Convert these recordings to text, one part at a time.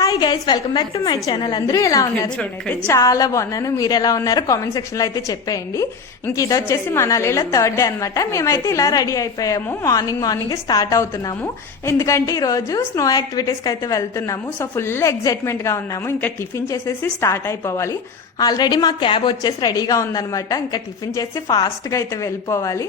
Hi guys, welcome back to my channel. అందరూ ఎలా ఉన్నారు? నేనైతే చాలా బాగున్నాను. మీరు ఎలా ఉన్నారు కామెంట్ సెక్షన్ లో అయితే చెప్పేయండి. ఇంక ఇది వచ్చేసి మనాలిలో 3rd డే అనమాట. మేమైతే ఇలా రెడీ అయిపోయాము. మార్నింగ్ స్టార్ట్ అవుతున్నాము. ఎందుకంటే ఈ రోజు స్నో యాక్టివిటీస్ కి అయితే వెళ్తున్నాము. సో ఫుల్ ఎక్సైట్మెంట్ గా ఉన్నాము. ఇంకా టిఫిన్ చేసేసి స్టార్ట్ అయిపోవాలి. ఆల్రెడీ మా క్యాబ్ వచ్చేసి రెడీగా ఉందనమాట. ఇంకా టిఫిన్ చేసి ఫాస్ట్ గా అయితే వెళ్ళిపోవాలి.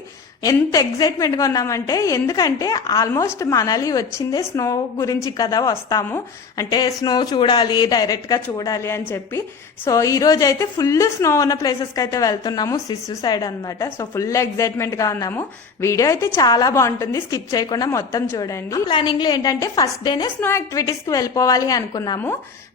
ఎంత ఎక్సైట్మెంట్ గా ఉన్నామంటే, ఎందుకంటే ఆల్మోస్ట్ మనాలి వచ్చిందే స్నో గురించి కదా వస్తాము, అంటే స్నో చూడాలి, డైరెక్ట్ గా చూడాలి అని చెప్పి. సో ఈ రోజు అయితే ఫుల్ స్నో ఉన్న ప్లేసెస్ కి అయితే వెళ్తున్నాము, సిస్సు సైడ్ అనమాట. సో ఫుల్ ఎక్సైట్మెంట్ గా ఉన్నాము. వీడియో అయితే చాలా బాగుంటుంది, స్కిప్ చేయకుండా మొత్తం చూడండి. ప్లానింగ్ లో ఏంటంటే ఫస్ట్ డేనే స్నో యాక్టివిటీస్ కి వెళ్ళిపోవాలి అనుకున్నాము.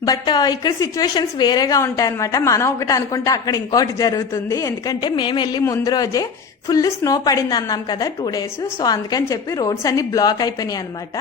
బట్ ఇక్కడ సిచ్యువేషన్స్ వేరేగా ఉంటాయన్నమాట. మనం ఒకటి అనుకుంటే అక్కడ ఇంకోటి జరుగుతుంది. ఎందుకంటే మేము వెళ్ళి ముందు రోజే ఫుల్ స్నో పడింది అన్నాం కదా 2 days. సో అందుకని చెప్పి రోడ్స్ అన్ని బ్లాక్ అయిపోయినాయి అనమాట.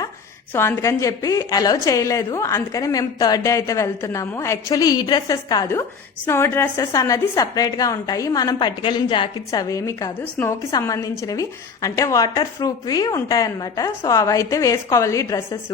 సో అందుకని చెప్పి అలౌ చేయలేదు. అందుకని మేము 3rd డే అయితే వెళ్తున్నాము. యాక్చువల్లీ ఈ డ్రెస్సెస్ కాదు, స్నో డ్రెస్సెస్ అన్నది సెపరేట్ గా ఉంటాయి. మనం పట్టుకెళ్ళిన జాకెట్స్ అవేమి కాదు, స్నోకి సంబంధించినవి, అంటే వాటర్ ప్రూఫ్వి ఉంటాయి అనమాట. సో అవైతే వేసుకోవాలి డ్రెస్సెస్.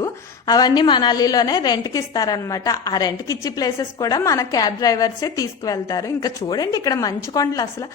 అవన్నీ మనాలిలోనే రెంట్కి ఇస్తారనమాట. ఆ రెంట్కి ఇచ్చి ప్లేసెస్ కూడా మన క్యాబ్ డ్రైవర్సే తీసుకువెళ్తారు. ఇంకా చూడండి ఇక్కడ మంచు కొండలు అసలు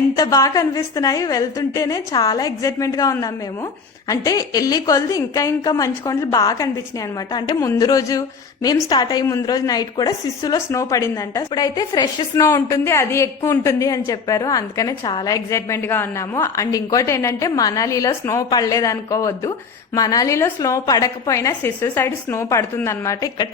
ఎంత బాగా కనిపిస్తున్నాయి. వెళ్తుంటేనే చాలా ఎక్సైట్మెంట్ గా ఉన్నాం మేము. అంటే వెళ్ళి కొలిది ఇంకా మంచు కొండలు బాగా కనిపించినాయి అనమాట. అంటే ముందు రోజు మేము స్టార్ట్ అయ్యి ముందు రోజు నైట్ కూడా సిస్సులో స్నో పడిందంట. ఇప్పుడైతే ఫ్రెష్ స్నో ఉంటుంది, అది ఎక్కువ ఉంటుంది అని చెప్పారు. అందుకనే చాలా ఎక్సైట్మెంట్ గా ఉన్నాము. అండ్ ఇంకోటి ఏంటంటే మనాలిలో స్నో పడలేదు అనుకోవద్దు. మనాలిలో స్నో పడకపోయినా సిస్సు సైడ్ స్నో పడుతుంది అనమాట. ఇక్కడ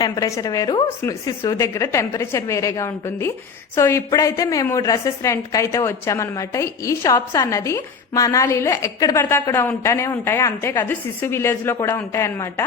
టెంపరేచర్ వేరు, సిస్సు దగ్గర టెంపరేచర్ వేరేగా ఉంటుంది. సో ఇప్పుడైతే మేము డ్రెస్సెస్ రెంట్ కి అయితే వచ్చామన్నమాట. ఈ షాప్స్ అన్నది మనాలిలో ఎక్కడ పడితే అక్కడ ఉంటానే ఉంటాయి. అంతేకాదు సిస్సు విలేజ్ లో కూడా ఉంటాయి అనమాట.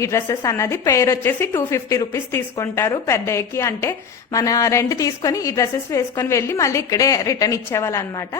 ఈ డ్రెస్సెస్ అన్నది పేరు వచ్చేసి 250 రూపీస్ తీసుకుంటారు పెర్ డేకి. అంటే మన రెంట్ తీసుకొని ఈ డ్రెస్సెస్ వేసుకొని వెళ్ళి మళ్ళీ ఇక్కడే రిటర్న్ ఇచ్చేవాళ్ళు అనమాట.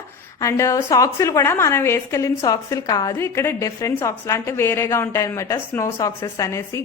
అండ్ సాక్స్లు కూడా మనం వేసుకెళ్లిన సాక్స్లు కాదు, ఇక్కడ డిఫరెంట్ సాక్స్ అంటే వేరేగా ఉంటాయి అనమాట. స్నో సాక్సెస్ అనేసి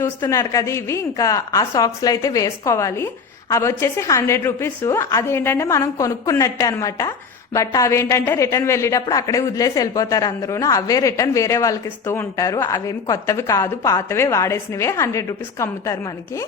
చూస్తున్నారు కదా ఇవి. ఇంకా ఆ సాక్స్లు అయితే వేసుకోవాలి. అవి వచ్చేసి 100 రూపీస్. అదేంటంటే మనం కొనుక్కున్నట్టే అనమాట. బట్ అవేంటంటే రిటర్న్ వెళ్ళేటప్పుడు అక్కడే వదిలేసి వెళ్ళిపోతారు అందరూ. అవే రిటర్న్ వేరే వాళ్ళకి ఇస్తూ ఉంటారు. అవేమి కొత్తవి కాదు, పాతవే వాడేసినవే 100 రూపీస్కి అమ్ముతారు మనకి.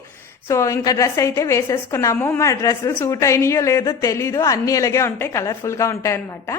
సో ఇంకా డ్రెస్ అయితే వేసేసుకున్నాము. మా డ్రెస్సులు సూట్ అయినాయో లేదో తెలీదు, అన్ని ఇలాగే ఉంటాయి, కలర్ఫుల్ గా ఉంటాయి అనమాట.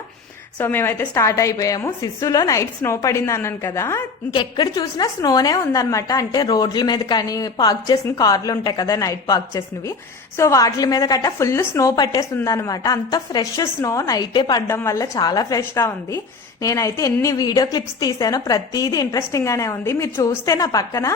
సో మేమైతే స్టార్ట్ అయిపోయాము. సిస్సులో నైట్ స్నో పడింది అన్నాను కదా, ఇంకెక్కడ చూసినా స్నోనే ఉందన్నమాట. అంటే రోడ్ల మీద కానీ పార్క్ చేసిన కార్లు ఉంటాయి కదా నైట్ పార్క్ చేసినవి, సో వాటి మీద కట్ట ఫుల్ స్నో పట్టేస్తుంది అనమాట. అంత ఫ్రెష్ స్నో నైటే పడడం వల్ల చాలా ఫ్రెష్ గా ఉంది. నేనైతే ఎన్ని వీడియో క్లిప్స్ తీసానో ప్రతిదీ ఇంట్రెస్టింగ్ గానే ఉంది. మీరు చూస్తే నా పక్కన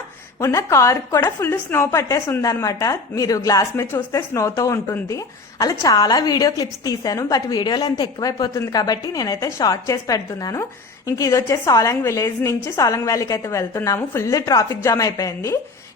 ఉన్న కార్ కూడా ఫుల్ స్నో పట్టేసి ఉందనమాట. మీరు గ్లాస్ మీద చూస్తే స్నోతో ఉంటుంది. అలా చాలా వీడియో క్లిప్స్ తీసాను. బట్ వీడియో లెంత్ ఎక్కువైపోతుంది కాబట్టి నేనైతే షార్ట్ చేసి పెడుతున్నాను. ఇంక ఇది వచ్చేసి సోలంగ్ విలేజ్ నుంచి సోలంగ్ వ్యాలీకి అయితే వెళ్తున్నాము. ఫుల్ ట్రాఫిక్ జామ్ అయిపోయింది.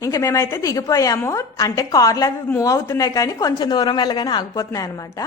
ఇంకా మేమైతే దిగిపోయాము. అంటే కార్లు అవి మూవ్ అవుతున్నాయి కానీ కొంచెం దూరం వెళ్ళగానే ఆగిపోతున్నాయి అనమాట.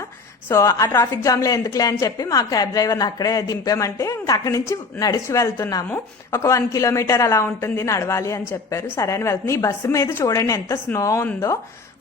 సో ఆ ట్రాఫిక్ జామ్ లో ఎందుకులే అని చెప్పి మా క్యాబ్ డ్రైవర్ని అక్కడే దింపామంటే ఇంకా అక్కడి నుంచి నడిచి వెళ్తున్నాము. ఒక 1 కిలోమీటర్ అలా ఉంటుంది నడవాలి అని చెప్పారు. సరే అని వెళ్తుంది. ఈ బస్సు మీద చూడండి ఎంత స్నో ఉందో,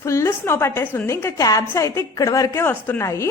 ఫుల్ స్నో పట్టేసి ఉంది. ఇంకా క్యాబ్స్ అయితే ఇక్కడి వరకే వస్తున్నాయి.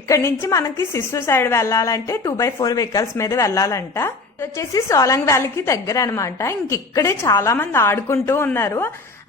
ఇక్కడ నుంచి మనకి సిస్సు సైడ్ వెళ్ళాలంటే 2x4 వెహికల్స్ మీద వెళ్ళాలంట. వచ్చేసి సోలంగ్ వ్యాలీకి దగ్గర అనమాట. ఇక్కడే చాలా మంది ఆడుకుంటూ ఉన్నారు.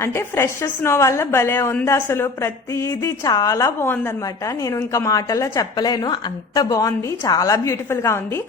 అంటే ఫ్రెష్ స్నో వల్ల భలే ఉంది అసలు. ప్రతిదీ చాలా బాగుంది అనమాట. నేను ఇంకా మాటల్లో చెప్పలేను, అంత బాగుంది, చాలా బ్యూటిఫుల్ గా ఉంది.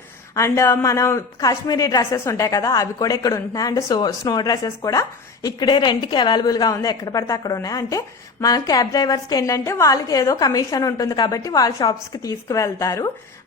అండ్ మనం కాశ్మీరీ డ్రెస్సెస్ ఉంటాయి కదా, అవి కూడా ఇక్కడ ఉంటున్నాయి. అండ్ స్నో డ్రెస్సెస్ కూడా ఇక్కడే రెంట్ కి అవైలబుల్ గా ఉంది. ఎక్కడ పడితే అక్కడ ఉన్నాయి. అంటే మన క్యాబ్ డ్రైవర్స్ కి ఏంటంటే వాళ్ళకి ఏదో కమిషన్ ఉంటుంది కాబట్టి వాళ్ళ షాప్స్ కి తీసుకువెళ్తారు.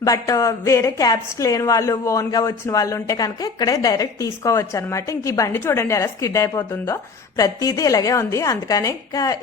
బట్ వేరే క్యాబ్స్ లేని వాళ్ళు, ఓన్ గా వచ్చిన వాళ్ళు ఉంటే కనుక ఇక్కడే డైరెక్ట్ తీసుకోవచ్చు అనమాట. ఇంక ఈ బండి చూడండి ఎలా స్కిడ్ అయిపోతుందో, ప్రతిదీ ఇలాగే ఉంది. అందుకనే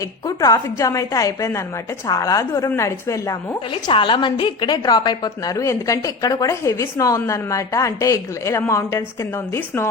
ఎక్కువ ట్రాఫిక్ జామ్ అయితే అయిపోయింది అనమాట. చాలా దూరం నడిచి వెళ్ళాము. చాలా మంది ఇక్కడే డ్రాప్ అయిపోతున్నారు. ఎందుకంటే ఇక్కడ కూడా హెవీ స్నో ఉందన్నమాట. అంటే ఇలా మౌంటైన్స్ కింద ఉంది స్నో.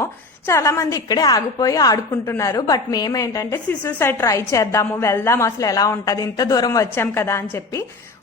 చాలా మంది ఇక్కడే ఆగిపోయి ఆడుకుంటున్నారు. బట్ మేమేంటంటే సిస్సు సైడ్ ట్రై చేద్దాము, వెళ్దాం, అసలు ఎలా ఉంటది, ఇంత దూరం వచ్చాం కదా అని చెప్పి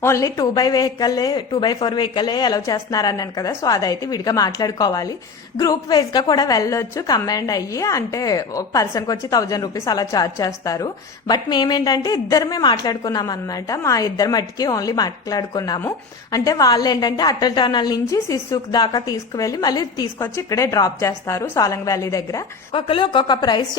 ఓన్లీ 2x4 వెహికల్ అలౌ చేస్తున్నారు అన్నాను కదా. సో అదైతే విడిగా మాట్లాడుకోవాలి. గ్రూప్ వైజ్ గా కూడా వెళ్ళొచ్చు కంబైండ్ అయ్యి. అంటే ఒక పర్సన్ కి వచ్చి 1000 రూపీస్ అలా చార్జ్ చేస్తారు. బట్ మేమేంటంటే ఇద్దరమే మాట్లాడుకున్నాం అనమాట. మా ఇద్దరు మట్టికి ఓన్లీ మాట్లాడుకున్నాము. అంటే వాళ్ళు ఏంటంటే అటల్ టర్నల్ నుంచి సిస్సు దాకా తీసుకువెళ్లి మళ్ళీ తీసుకొచ్చి ఇక్కడే డ్రాప్ చేస్తారు సోలంగ్ వ్యాలీ వ్యాలీ దగ్గర. ఒక్కొక్కరు ఒక్కొక్క ప్రైస్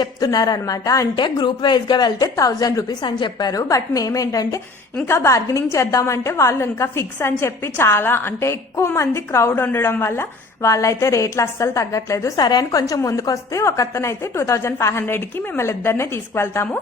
చెప్తున్నారు అనమాట. అంటే గ్రూప్ వైజ్ గా వెళ్తే 1000 రూపీస్ అని చెప్పారు. బట్ మేమేంటంటే ఇంకా బార్గెనింగ్ చేద్దామంటే వాళ్ళు ఇంకా ఫిక్స్ అని చెప్పి చాలా అంటే ఎక్కువ మంది క్రౌడ్ ఉండడం వల్ల వాళ్ళైతే రేట్లు అస్సలు తగ్గట్లేదు. సరే అని కొంచెం ముందుకు వస్తే ఒకతనైతే 2500 కి మిమ్మల్ని ఇద్దరినే తీసుకువెళ్తాము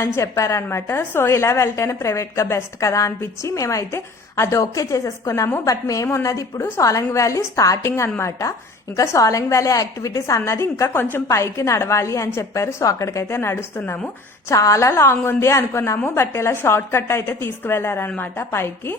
అని చెప్పారనమాట. సో ఇలా వెళ్తేనే ప్రైవేట్ గా బెస్ట్ కదా అనిపించి మేమైతే అది ఓకే చేసేసుకున్నాము. బట్ మేమున్నది ఇప్పుడు సోలంగ్ వ్యాలీ స్టార్టింగ్ అనమాట. ఇంకా సోలంగ్ వ్యాలీ యాక్టివిటీస్ అన్నది ఇంకా కొంచెం పైకి నడవాలి అని చెప్పారు. సో అక్కడికైతే నడుస్తున్నాము. చాలా లాంగ్ ఉంది అనుకున్నాము, బట్ ఇలా షార్ట్ కట్ అయితే తీసుకువెళ్లారనమాట పైకి.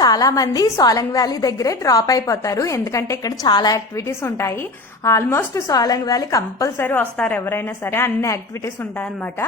చాలా మంది సోలంగ్ వ్యాలీ దగ్గరే డ్రాప్ అయిపోతారు, ఎందుకంటే ఇక్కడ చాలా యాక్టివిటీస్ ఉంటాయి. ఆల్మోస్ట్ సోలంగ్ వ్యాలీ కంపల్సరీ వస్తారు ఎవరైనా సరే, అన్ని యాక్టివిటీస్ ఉంటాయన్నమాట.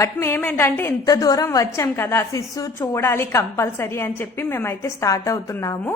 బట్ మేమేంటంటే ఇంత దూరం వచ్చాం కదా, సిస్సు చూడాలి కంపల్సరీ అని చెప్పి మేమైతే స్టార్ట్ అవుతున్నాము.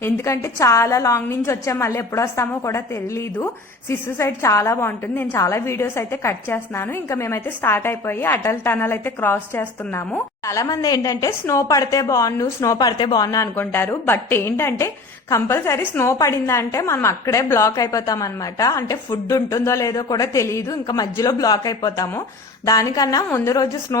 ఎందుకంటే చాలా లాంగ్ నుంచి వచ్చాం, మళ్ళీ ఎప్పుడు వస్తామో కూడా తెలీదు. సిస్సు సైడ్ చాలా బాగుంటుంది, నేను చాలా వీడియోస్ అయితే కట్ చేస్తున్నాను. ఇంకా మేమైతే స్టార్ట్ అయిపోయి అటల్ టనల్ అయితే క్రాస్ చేస్తున్నాము. చాలా మంది ఏంటంటే స్నో పడితే బాగున్నా అనుకుంటారు. బట్ ఏంటంటే కంపల్సరీ స్నో పడిందంటే మనం అక్కడే బ్లాక్ అయిపోతాం అనమాట. అంటే ఫుడ్ ఉంటుందో లేదో కూడా తెలియదు, ఇంకా మధ్యలో బ్లాక్ అయిపోతాము. దానికన్నా ముందు రోజు స్నో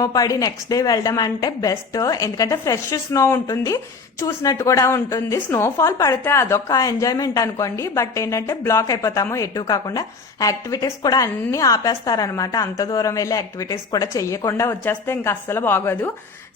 పడి నెక్స్ట్ డే వెళ్ళడం అంటే బెస్ట్. ఎందుకంటే ఫ్రెష్ స్నో ఉంటుంది, చూసినట్టు కూడా ఉంటుంది. స్నోఫాల్ పడితే అదొక ఎంజాయ్మెంట్ అనుకోండి. బట్ ఏంటంటే బ్లాక్ అయిపోతాము, ఎటు కాకుండా యాక్టివిటీస్ కూడా అన్ని ఆపేస్తారనమాట. అంత దూరం వెళ్ళి యాక్టివిటీస్ కూడా చెయ్యకుండా వచ్చేస్తే ఇంకా అస్సలు బాగోదు.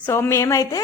సో మేమైతే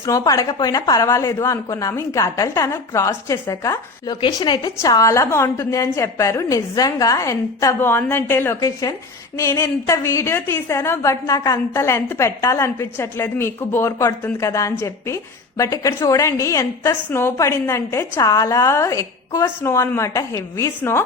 స్నో పడకపోయినా పర్వాలేదు అనుకున్నాము. ఇంకా అటల్ టనల్ క్రాస్ చేశాక లొకేషన్ అయితే చాలా బాగుంటుంది అని చెప్పారు. నిజంగా ఎంత బాగుందంటే లొకేషన్, నేను ఎంత వీడియో తీసానో బట్ నాకు అంత లెంత్ పెట్టాలనిపించట్లేదు, మీకు బోర్ కొడుతుంది కదా అని చెప్పి. బట్ ఇక్కడ చూడండి ఎంత స్నో పడిందంటే చాలా ఎక్కువ స్నో అనమాట, హెవీ స్నో.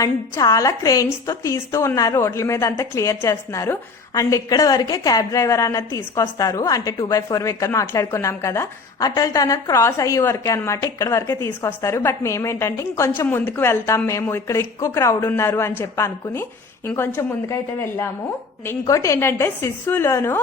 అండ్ చాలా క్రెయిన్స్ తో తీస్తూ ఉన్నారు, రోడ్ల మీద అంతా క్లియర్ చేస్తున్నారు. అండ్ ఇక్కడ వరకే క్యాబ్ డ్రైవర్ అన్నది తీసుకొస్తారు, అంటే 2x4 వెహికల్ మాట్లాడుకున్నాం కదా, అటల్ టనల్ క్రాస్ అయ్యే వరకే అనమాట, ఇక్కడ వరకే తీసుకొస్తారు. బట్ మేమేంటంటే ఇంకొంచెం ముందుకు వెళ్తాం, మేము ఇక్కడ ఎక్కువ క్రౌడ్ ఉన్నారు అని చెప్పి అనుకుని ఇంకొంచెం ముందుకైతే వెళ్ళాము. ఇంకోటి ఏంటంటే సిస్సులోను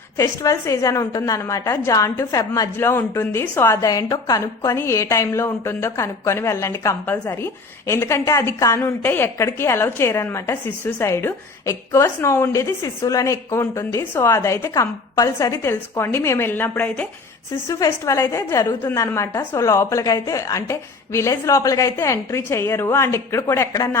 ఫెస్టివల్ సీజన్ ఉంటుంది అనమాట, జాన్ టు ఫెబ్ మధ్యలో ఉంటుంది. సో అదేంటో కనుక్కొని ఏ టైంలో ఉంటుందో కనుక్కొని వెళ్ళండి కంపల్సరీ. ఎందుకంటే అది కానుంటే ఎక్కడికి అలౌ చేయరనమాట. సిస్సు సైడ్ ఎక్కువ స్నో ఉండేది సిస్సులోనే ఎక్కువ ఉంటుంది. సో అదైతే కంపల్సరీ తెలుసుకోండి. మేము వెళ్ళినప్పుడు అయితే సిస్సు ఫెస్టివల్ అయితే జరుగుతుంది అనమాట. సో లోపలికైతే అంటే విలేజ్ లోపలికైతే ఎంట్రీ చెయ్యరు. అండ్ ఇక్కడ కూడా ఎక్కడన్నా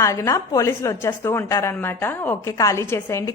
ఆగినా పోలీసులు వచ్చేస్తూ ఉంటారనమాట. ఓకే ఖాళీ చేసేయండి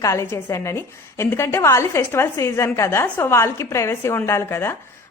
అని. ఎందుకంటే వాళ్ళు ఫెస్టివల్ సీజన్ కదా, సో వాళ్ళకి ప్రైవసీ ఉండాలి కదా,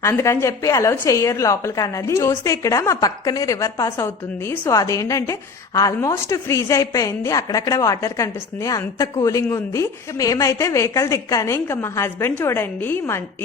అందుకని చెప్పి అలౌ చెయ్యరు లోపలికి అన్నది. చూస్తే ఇక్కడ మా పక్కనే రివర్ పాస్ అవుతుంది. సో అదేంటంటే ఆల్మోస్ట్ ఫ్రీజ్ అయిపోయింది, అక్కడక్కడ వాటర్ కనిపిస్తుంది, అంత కూలింగ్ ఉంది. మేమైతే వెహికల్ దిక్కానే ఇంకా మా హస్బెండ్ చూడండి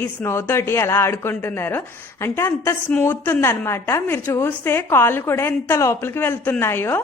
ఈ స్నో తోటి ఎలా ఆడుకుంటున్నారో, అంటే అంత స్మూత్ ఉంది అనమాట. మీరు చూస్తే కాళ్ళు కూడా ఎంత లోపలికి వెళ్తున్నాయో,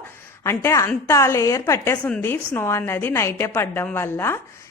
అంటే అంత లేయర్ పట్టేసింది స్నో అన్నది నైటే పడ్డం వల్ల.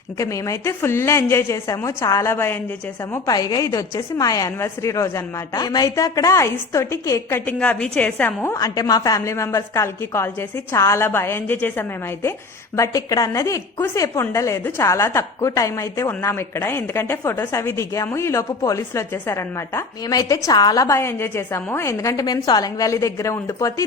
ఇంకా మేమైతే ఫుల్ ఎంజాయ్ చేసాము, చాలా బాగా ఎంజాయ్ చేసాము. పైగా ఇది వచ్చేసి మా యానివర్సరీ రోజు అనమాట. మేమైతే అక్కడ ఐస్ తోటి కేక్ కటింగ్ అవి చేసాము, అంటే మా ఫ్యామిలీ మెంబర్స్ కాల్కి కాల్ చేసి చాలా బాగా ఎంజాయ్ చేసాం మేమైతే. బట్ ఇక్కడ అన్నది ఎక్కువసేపు ఉండలేదు, చాలా తక్కువ టైం అయితే ఉన్నాము ఇక్కడ, ఎందుకంటే ఫొటోస్ అవి దిగాము, ఈ లోపు పోలీసులు వచ్చేసారనమాట. మేమైతే చాలా బాగా ఎంజాయ్ చేసాము, ఎందుకంటే మేము సోలంగ్ వ్యాలీ దగ్గర ఉండిపోతే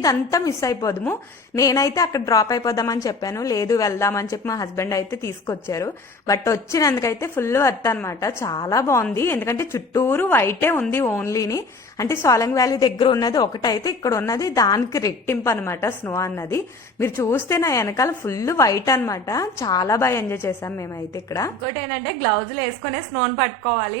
ఇదంతా మిస్ అయిపోదుము. నేనైతే అక్కడ డ్రాప్ అయిపోదామని చెప్పాను, లేదు వెళ్దామని చెప్పి మా హస్బెండ్ అయితే తీసుకొచ్చారు. బట్ వచ్చినందుకైతే ఫుల్ వర్త్ అనమాట, చాలా బాగుంది. ఎందుకంటే చుట్టూరు వైటే ఉంది ఓన్లీని, అంటే సోలంగ్ వ్యాలీ దగ్గర ఉన్నది ఒకటైతే ఇక్కడ ఉన్నది దానికి రెట్టింపు అనమాట స్నో అన్నది. మీరు చూస్తే నా వెనకాల ఫుల్ వైట్ అనమాట, చాలా బాగా ఎంజాయ్ చేసాం మేమైతే ఇక్కడ. ఇంకోటి ఏంటంటే గ్లౌజులు వేసుకునే స్నోని పట్టుకోవాలి,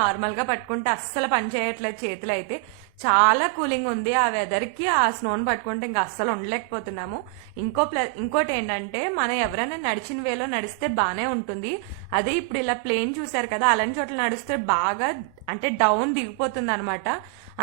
నార్మల్ గా పట్టుకుంటే అస్సలు పని చేయట్లేదు చేతులు అయితే. చాలా కూలింగ్ ఉంది, ఆ వెదర్ కి ఆ స్నోని పట్టుకుంటే ఇంకా అస్సలు ఉండలేకపోతున్నాము. ఇంకోటి ఏంటంటే మనం ఎవరైనా నడిచిన వేలో నడిస్తే బానే ఉంటుంది, అదే ఇప్పుడు ఇలా ప్లేన్ చూసారు కదా, అలాంటి చోట్ల నడిస్తే బాగా అంటే డౌన్ దిగిపోతుంది అనమాట,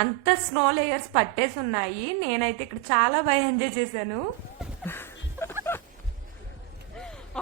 అంత స్నో లేయర్స్ పట్టేసి ఉన్నాయి. నేనైతే ఇక్కడ చాలా బాగా ఎంజాయ్ చేశాను.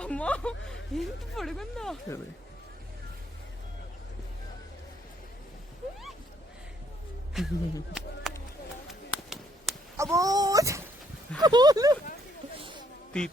అమ్మో ఎంత పొడుగుందో,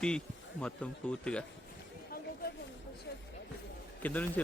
తీ మొత్తం పూర్తిగా కింద నుంచి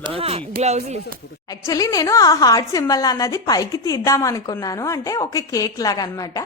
యాక్చువల్లీ నేను ఆ హార్ట్ సింబల్ అన్నది పైకి తీద్దాం అనుకున్నాను, అంటే ఒక కేక్ లాగా అనమాట.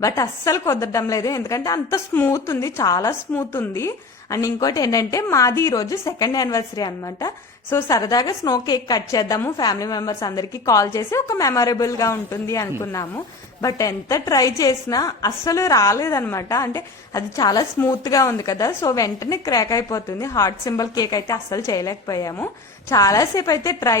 బట్ అస్సలు కుదరడం లేదు, ఎందుకంటే అంత స్మూత్ ఉంది, చాలా స్మూత్ ఉంది. అండ్ ఇంకోటి ఏంటంటే మాది ఈ రోజు సెకండ్ యానివర్సరీ అనమాట. సో సరదాగా స్నో కేక్ కట్ చేద్దాము ఫ్యామిలీ మెంబర్స్ అందరికి కాల్ చేసి ఒక మెమొరబుల్ గా ఉంటుంది అనుకున్నాము. బట్ ఎంత ట్రై చేసినా అస్సలు రాలేదనమాట. అంటే అది చాలా స్మూత్ గా ఉంది కదా, సో వెంటనే క్రాక్ అయిపోతుంది. హార్ట్ సింబల్ కేక్ అయితే అస్సలు చేయలేకపోయాము. చాలాసేపు అయితే ట్రై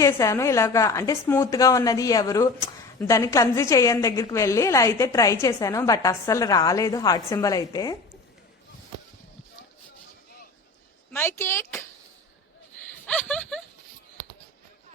చేశాను ఇలాగా, అంటే స్మూత్ గా ఉన్నది ఎవరు దాన్ని క్లమ్జీ చేయని దగ్గరికి వెళ్ళి ఇలా అయితే ట్రై చేశాను. బట్ అస్సలు రాలేదు హార్ట్ సింబల్ అయితే. మై కేక్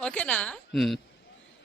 ఓకేనా?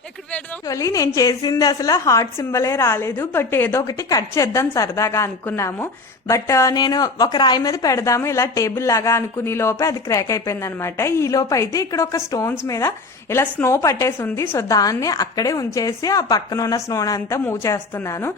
ఎక్కడ పెడదాం? యాక్చువల్లీ నేను చేసింది అసలు హార్ట్ సింబలే రాలేదు. బట్ ఏదో ఒకటి కట్ చేద్దాం సరదాగా అనుకున్నాము. బట్ నేను ఒక రాయి మీద పెడదాము ఇలా టేబుల్ లాగా అనుకుని లోపే అది క్రాక్ అయిపోయింది అనమాట. ఈ లోపు అయితే ఇక్కడ ఒక స్టోన్స్ మీద ఇలా స్నో పట్టేసి ఉంది. సో దాన్ని అక్కడే ఉంచేసి ఆ పక్కన ఉన్న స్నో అంతా మూవ్ చేస్తున్నాను.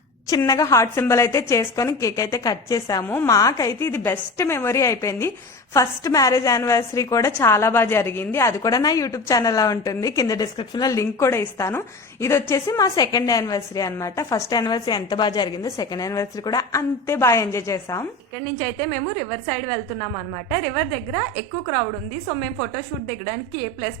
చిన్నగా హార్ట్ సింబల్ అయితే చేసుకొని కేక్ అయితే కట్ చేసాము. మాకైతే ఇది బెస్ట్ మెమరీ అయిపోయింది. ఫస్ట్ మ్యారేజ్ యానివర్సరీ కూడా చాలా బాగా జరిగింది. అది కూడా నా యూట్యూబ్ ఛానల్లో ఉంటుంది, కింద డిస్క్రిప్షన్ లో లింక్ కూడా ఇస్తాను. ఇది వచ్చేసి మా సెకండ్ యానివర్సరీ అనమాట. ఫస్ట్ యానివర్సరీ ఎంత బాగా జరిగిందో సెకండ్ యానివర్సరీ కూడా అంతే బాగా ఎంజాయ్ చేసాం. ఇక్కడ నుంచి అయితే మేము రివర్ సైడ్ వెళ్తున్నాం అనమాట. రివర్ దగ్గర ఎక్కువ క్రౌడ్ ఉంది. సో మేము ఫోటోషూట్ దిగడానికి ఏ ప్లేస్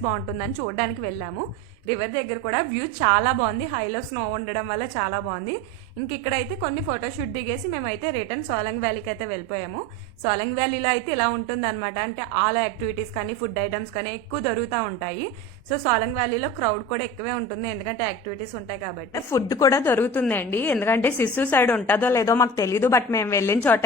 బాగుంటుందని చూడడానికి వెళ్ళాము. రివర్ దగ్గర కూడా వ్యూ చాలా బాగుంది, హైలో స్నో ఉండడం వల్ల చాలా బాగుంది. ఇంక ఇక్కడైతే కొన్ని ఫోటోషూట్ దిగేసి మేమైతే రిటర్న్ సోలంగ్ వ్యాలీకి అయితే వెళ్ళిపోయాము. సోలంగ్ వ్యాలీలో అయితే ఇలా ఉంటుంది అనమాట. అంటే ఆల్ యాక్టివిటీస్ కానీ ఫుడ్ ఐటమ్స్ కానీ ఎక్కువ దొరుకుతూ ఉంటాయి. సో సోలంగ్ వ్యాలీలో క్రౌడ్ కూడా ఎక్కువే ఉంటుంది, ఎందుకంటే యాక్టివిటీస్ ఉంటాయి కాబట్టి. ఫుడ్ కూడా దొరుకుతుందండి, ఎందుకంటే సిస్సు సైడ్ ఉంటుందో లేదో మాకు తెలీదు. బట్ మేము వెళ్ళిన చోట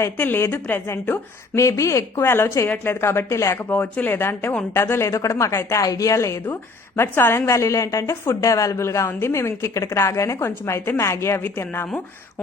అయితే లేదు ప్రెసెంట్. మేబీ ఎక్కువ అలౌ చేయట్లేదు కాబట్టి లేకపోవచ్చు, లేదంటే ఉంటుందో లేదో కూడా మాకైతే ఐడియా లేదు. బట్ సోలంగ్ వ్యాలీలో ఏంటంటే ఫుడ్ అవైలబుల్ గా ఉంది. మేము ఇంక ఇక్కడికి రాగానే కొంచెం అయితే మ్యాగీ అవి తిన్నాము.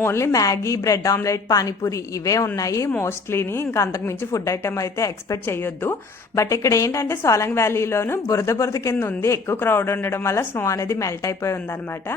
Only Maggi, bread omelette, panipuri ఇవే ఉన్నాయి మోస్ట్లీని. ఇంకా అంతకు మించి ఫుడ్ ఐటమ్ అయితే ఎక్స్పెక్ట్ చేయొద్దు. బట్ ఇక్కడ ఏంటంటే సోలంగ్ వ్యాలీలోను బురద కింద ఉంది, ఎక్కువ క్రౌడ్ ఉండడం వల్ల స్నో అనేది మెల్ట్ అయిపోయి ఉందన్నమాట.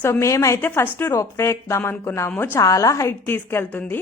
సో మేమైతే ఫస్ట్ రోప్ వే ఎక్కుదాం అనుకున్నాము, చాలా హైట్ తీసుకెళ్తుంది.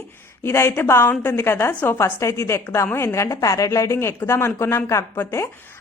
ఇదైతే బాగుంటుంది కదా, సో ఫస్ట్ అయితే ఇది ఎక్కుదాము. ఎందుకంటే పారాగ్లైడింగ్ ఎక్కుదాం అనుకున్నాం, కాకపోతే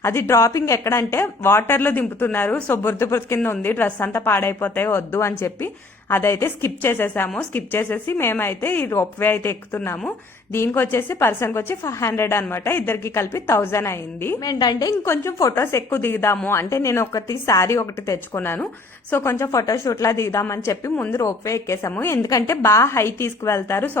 అది డ్రాపింగ్ ఎక్కడంటే వాటర్ లో దింపుతున్నారు. సో బురద కింద ఉంది, డ్రెస్ అంతా పాడైపోతాయి, వద్దు అని చెప్పి అదైతే స్కిప్ చేసేసాము. స్కిప్ చేసేసి మేమైతే ఈ రోప్ వే అయితే ఎక్కుతున్నాము. దీనికి వచ్చేసి పర్సన్ కి వచ్చి 500 అనమాట, ఇద్దరికి కలిపి 1000 అయింది. ఏంటంటే ఇంకొంచెం ఫొటోస్ ఎక్కువ దిగుదాము అంటే నేను ఒకటి శారీ ఒకటి తెచ్చుకున్నాను. సో కొంచెం ఫోటోషూట్ లా దిగుదామని చెప్పి ముందు రోప్ వే ఎక్కేసాము. ఎందుకంటే బాగా హై తీసుకువెళ్తారు, సో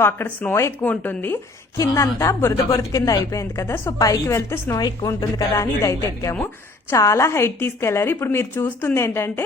అక్కడ స్నో ఎక్కువ ఉంటుంది, కిందంతా బురద కింద అయిపోయింది కదా. సో పైకి వెళ్తే స్నో ఎక్కువ ఉంటుంది కదా అని ఇదైతే ఎక్కాము. చాలా హైట్ తీసుకెళ్లారు. ఇప్పుడు మీరు చూస్తుంది ఏంటంటే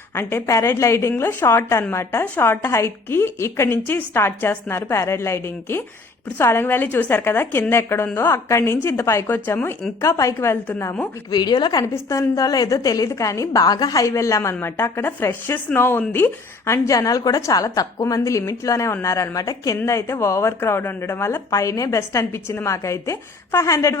అంటే పారాగ్లైడింగ్ లో షార్ట్ అనమాట, షార్ట్ హైట్ కి ఇక్కడ నుంచి స్టార్ట్ చేస్తున్నారు పారాగ్లైడింగ్ కి. ఇప్పుడు సోలంగ్ వ్యాలీ చూసారు కదా, కింద ఎక్కడ ఉందో అక్కడి నుంచి ఇంత పైకి వచ్చాము, ఇంకా పైకి వెళ్తున్నాము. మీకు వీడియోలో కనిపిస్తుందో లేదో తెలియదు కానీ బాగా హై వెళ్ళామన్నమాట. అక్కడ ఫ్రెష్ స్నో ఉంది అండ్ జనాలు కూడా చాలా తక్కువ మంది, లిమిట్ లోనే ఉన్నారనమాట. కింద అయితే ఓవర్ క్రౌడ్ ఉండడం వల్ల పైనే బెస్ట్ అనిపించింది మాకైతే. 500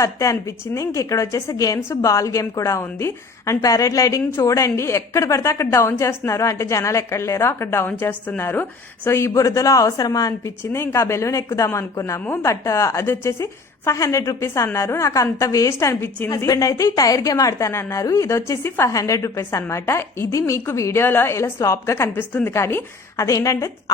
వర్తే అనిపించింది. ఇంక ఇక్కడ వచ్చేసి గేమ్స్, బాల్ గేమ్ కూడా ఉంది. అండ్ పారాగ్లైడింగ్ చూడండి, ఎక్కడ పడితే అక్కడ డౌన్ చేస్తున్నారు, అంటే జనాలు ఎక్కడ లేరో అక్కడ డౌన్ చేస్తున్నారు. సో ఈ బురదలో అవసరమా అనిపించింది. ఇంకా బెలూన్ ఎక్కుదాం అనుకున్నాము, బట్ అది వచ్చేసి 500 రూపీస్ అన్నారు. నాకు అంత వేస్ట్ అనిపించింది. హస్బెండ్ అయితే ఈ టైర్ గేమ్ ఆడతానన్నారు. ఇది వచ్చేసి 500 రూపీస్ అనమాట. ఇది మీకు వీడియోలో ఇలా స్లాప్ గా కనిపిస్తుంది కానీ అదేంటంటే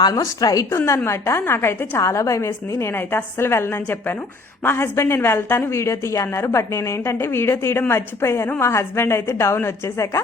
ఆల్మోస్ట్ స్ట్రైట్ ఉందనమాట. నాకైతే చాలా భయం వేసింది, నేనైతే అస్సలు వెళ్ళనని చెప్పాను. మా హస్బెండ్ నేను వెళ్తాను వీడియో తీయన్నారు, బట్ నేను ఏంటంటే వీడియో తీయడం మర్చిపోయాను. మా హస్బెండ్ అయితే డౌన్ వచ్చేసాక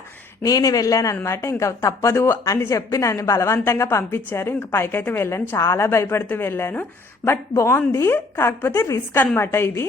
నేనే వెళ్ళాను అనమాట. ఇంకా తప్పదు అని చెప్పి నన్ను బలవంతంగా పంపించారు. ఇంకా పైకైతే వెళ్ళాను, చాలా భయపడుతూ వెళ్ళాను. బట్ బాగుంది, కాకపోతే రిస్క్ అనమాట ఇది.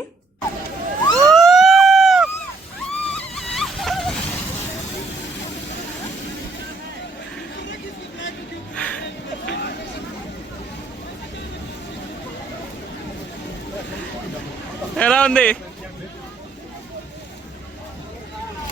ఎలా ఉంది?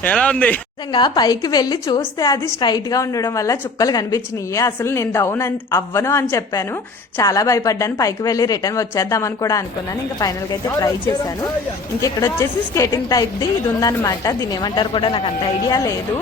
ఎలా ఉంది? నిజంగా పైకి వెళ్లి చూస్తే అది స్ట్రైట్ గా ఉండడం వల్ల చుక్కలు కనిపించినాయి. అసలు నేను డౌన్ అవ్వను అని చెప్పాను, చాలా భయపడ్డాను. పైకి వెళ్లి రిటర్న్ వచ్చేద్దామని కూడా అనుకున్నాను. ఇంకా ఫైనల్ గా అయితే ట్రై చేశాను. ఇంకెక్కడ వచ్చేసి స్కేటింగ్ టైప్ ది ఇది ఉందన్నమాట. దీని ఏమంటారు కూడా నాకు అంత ఐడియా లేదు,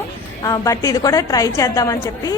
బట్ ఇది కూడా ట్రై చేద్దామని చెప్పి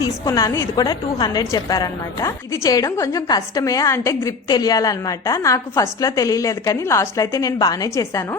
తీసుకున్నాను. ఇది కూడా 200 చెప్పారనమాట. ఇది చేయడం కొంచెం కష్టమే, అంటే గ్రిప్ తెలియాలన్నమాట. నాకు ఫస్ట్ లో తెలియలేదు కానీ లాస్ట్ లో అయితే నేను బాగానే చేశాను,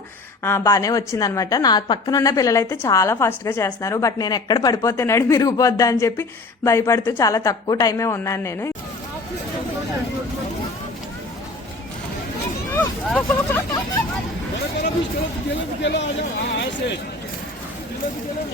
బాగానే వచ్చిందనమాట. నా పక్కన ఉన్న పిల్లలు అయితే చాలా ఫాస్ట్ గా చేస్తున్నారు, బట్ నేను ఎక్కడ పడిపోతే నడి మిరిగిపోద్దా అని చెప్పి భయపడుతూ చాలా తక్కువ టైమే ఉన్నాను నేను.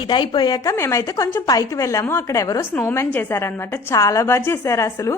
ఇది అయిపోయాక మేమైతే కొంచెం పైకి వెళ్ళాము. అక్కడ ఎవరో స్నోమెన్ చేశారనమాట. చాలా బాగా చేశారు. అసలు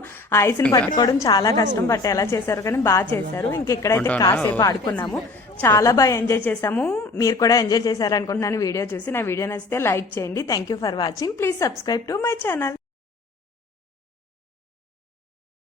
ఐస్ ని పట్టుకోవడం చాలా కష్టం, బట్ ఎలా చేశారు కానీ బాగా చేశారు. ఇంక ఇక్కడైతే కాసేపు ఆడుకున్నాము. చాలా బాగా ఎంజాయ్ చేసాము. మీరు కూడా ఎంజాయ్ చేశారు అనుకుంటున్నాను వీడియో చూసి. నా వీడియో నచ్చితే లైక్ చేయండి. Thank you for watching. Please subscribe to my channel.